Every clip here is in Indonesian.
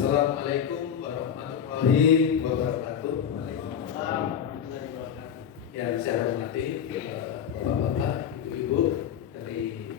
Assalamualaikum warahmatullahi wabarakatuh. Yang saya hormati Bapak-bapak, Ibu-ibu dari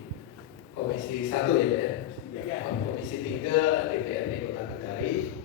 Komisi 1 ya, Komisi 3 DPRD Kota Kendari,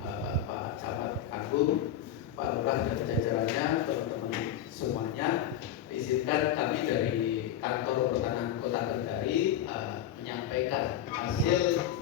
Pak Camat Agung, Pak Lurah dan jajarannya, teman-teman semuanya. Izinkan kami dari Kantor Pertanahan Kota Kendari menyampaikan hasil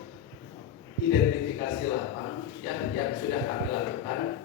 identifikasi lapang yang sudah kami lakukan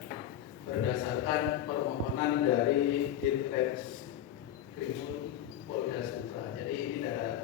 berdasarkan permohonan dari Ditreskrimum Polda Sutra. Jadi ini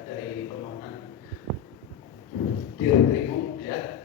dari permohonan Ditreskrimum ya,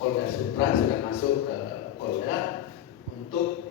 Polda Sutra sudah masuk ke Polda untuk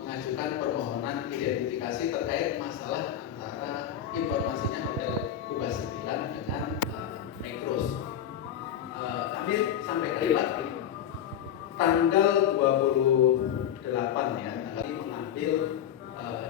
mengajukan permohonan identifikasi terkait masalah antara informasinya Hotel Kuba 9 dengan Migros. Kami sampaikan lagi tanggal 28 ya, kami mengambil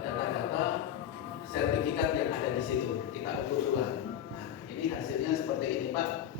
data-data sertifikat yang ada di situ, kita ukur ulang. Nah, ini hasilnya seperti ini Pak.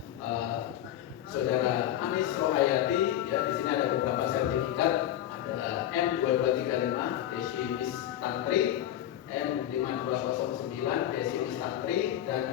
Saudara Anis Rohayati ya, di sini ada beberapa sertifikat, ada M2235 Desimis Tantri, M5209 Desimis Tantri, dan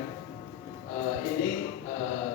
ini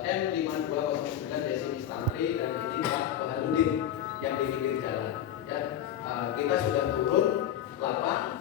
M5209 Desimis Tantri, dan ini Pak Baharudin yang di pinggir jalan ya. Kita sudah turun lapang,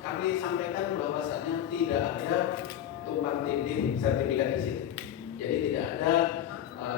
kami sampaikan bahwasannya tidak ada tumpang tindih sertifikat di situ. Jadi tidak ada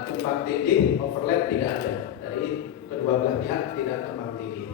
tumpang tindih, overlap tidak ada, dari kedua belah pihak tidak tumpang tindih.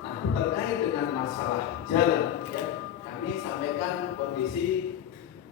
Nah, terkait dengan masalah jalan ya, kami sampaikan kondisi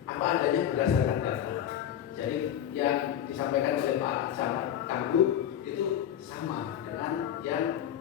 apa adanya berdasarkan data. Jadi yang disampaikan oleh Pak Camat Kanggu itu sama dengan yang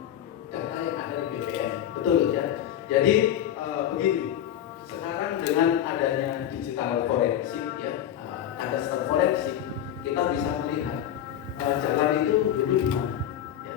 data yang ada di BPN, betul ya. Jadi begini, sekarang dengan adanya digital forensik ya, kadaster forensik, kita bisa melihat jalan itu dulu di mana. Ya.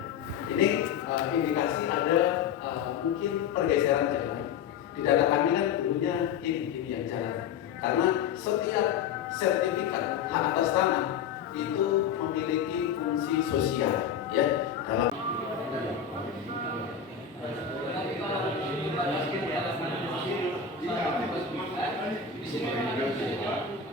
Ini indikasi ada mungkin pergeseran jalan. Di data kami kan dulunya ini yang jalan. Karena setiap sertifikat hak atas tanah itu memiliki fungsi sosial ya dalam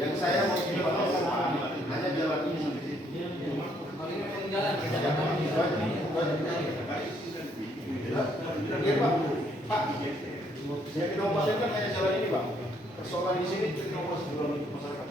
yang saya mau hanya jalan ini Pak, yang kita upayakan hanya jalan ini, Bang. Persoalan di sini kita upayakan dulu masyarakat.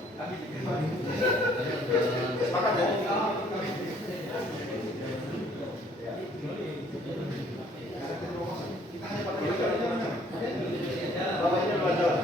Sepakat ya? Kita hanya pakai jalan. Bahwa ini adalah jalan.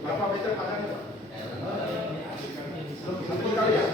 Berapa meter panjangnya? Sampai kali ya?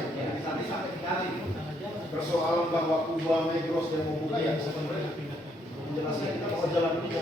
Persoalan bahwa Kuba Migros dan membuka ya menjelaskan kita mau jalan ini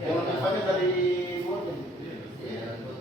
jalan depannya dari luar.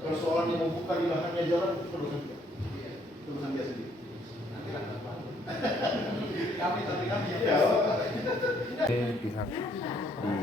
Persoalan yang membuka di lahannya jalan terusan dia sendiri. Kami ya. Pihak di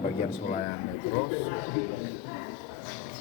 bagian swalayan Migros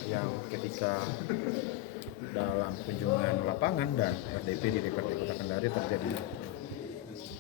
yang ketika dalam kunjungan lapangan dan RDP di DPRD Kota Kendari terjadi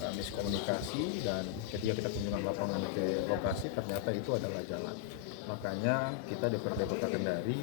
miskomunikasi, dan ketika kita kunjungan lapangan ke lokasi ternyata itu adalah jalan. Makanya kita DPRD Kota Kendari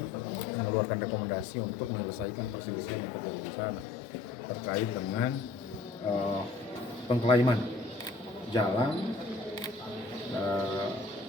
mengeluarkan rekomendasi untuk menyelesaikan perselisihan yang terjadi di sana terkait dengan pengklaiman jalan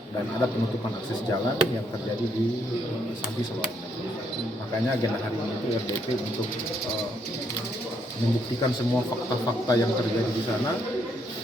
dan ada penutupan akses jalan yang terjadi di Sampi Swalayan. Makanya agenda hari ini itu RDP untuk membuktikan semua fakta-fakta yang terjadi di sana.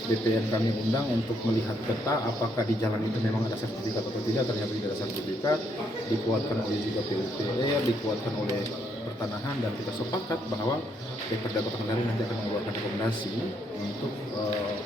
BPN kami undang untuk melihat peta apakah di jalan itu memang ada sertifikat atau tidak. Ternyata tidak ada sertifikat, dikuatkan oleh juga PUPR, dikuatkan oleh pertanahan, dan kita sepakat bahwa DPRD Kota Kendari nanti akan mengeluarkan rekomendasi untuk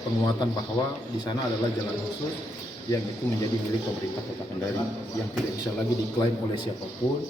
penguatan bahwa di sana adalah jalan khusus yang itu menjadi milik pemerintah Kota Kendari, yang tidak bisa lagi diklaim oleh siapapun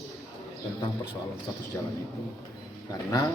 tentang persoalan status jalan itu. Karena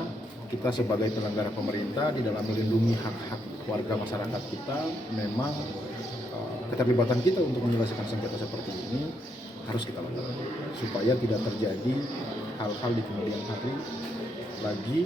kita sebagai penyelenggara pemerintah di dalam melindungi hak-hak warga masyarakat kita, memang keterlibatan kita untuk menyelesaikan sengketa seperti ini harus kita lakukan supaya tidak terjadi hal-hal di kemudian hari lagi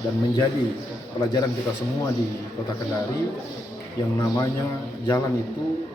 dan menjadi pelajaran kita semua di Kota Kendari yang namanya jalan itu,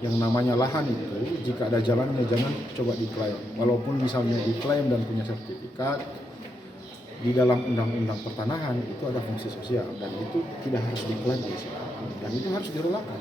yang namanya lahan itu, jika ada jalannya jangan coba diklaim. Walaupun misalnya diklaim dan punya sertifikat, di dalam undang-undang pertanahan itu ada fungsi sosial dan itu tidak harus diklaim oleh siapapun dan itu harus direlakan.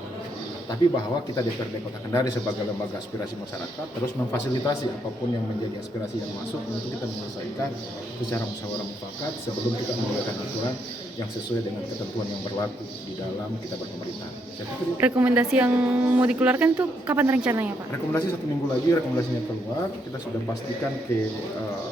Tapi bahwa kita DPRD Kota Kendari sebagai lembaga aspirasi masyarakat terus memfasilitasi apapun yang menjadi aspirasi yang masuk untuk kita menyelesaikan secara musyawarah mufakat sebelum kita membuatkan aturan yang sesuai dengan ketentuan yang berlaku di dalam kita berpemerintahan. Saya pikir Rekomendasi yang mau dikeluarkan itu kapan rencananya, Pak? rekomendasi 1 minggu lagi rekomendasinya keluar, kita sudah pastikan ke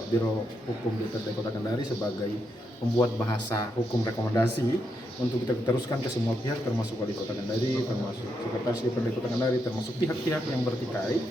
Biro Hukum DPRD Kota Kendari sebagai pembuat bahasa hukum rekomendasi untuk kita teruskan ke semua pihak termasuk Wali Kota Kendari, termasuk Sekretaris DPRD Kota Kendari, termasuk pihak-pihak yang bertikai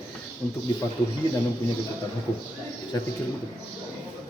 untuk dipatuhi dan mempunyai kekuatan hukum. Saya pikir itu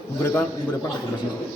memberikan rekomendasi itu.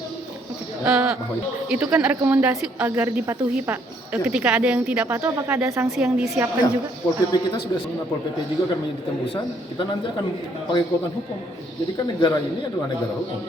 Bahwa Itu kan rekomendasi agar dipatuhi, Pak. Ketika ada yang tidak patuh, apakah ada sanksi yang disiapkan juga? Pol PP kita sudah siap, Pol PP juga akan menjadi tembusan. Kita nanti akan pakai kekuatan hukum. Jadi kan negara ini adalah negara hukum.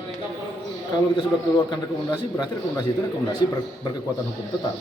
Kalau kita sudah keluarkan rekomendasi, berarti rekomendasi itu berkekuatan hukum tetap.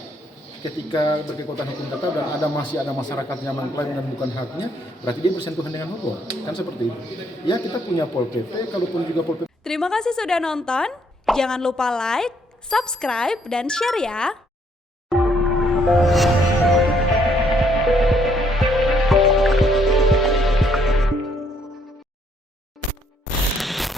Ketika berkekuatan hukum tetap dan masih ada masyarakat yang mengklaim dan bukan haknya, berarti dia bersentuhan dengan hukum. Kan seperti itu. Ya kita punya Pol PP, kalaupun juga Pol PP. Terima kasih sudah nonton. Jangan lupa like, subscribe, dan share ya.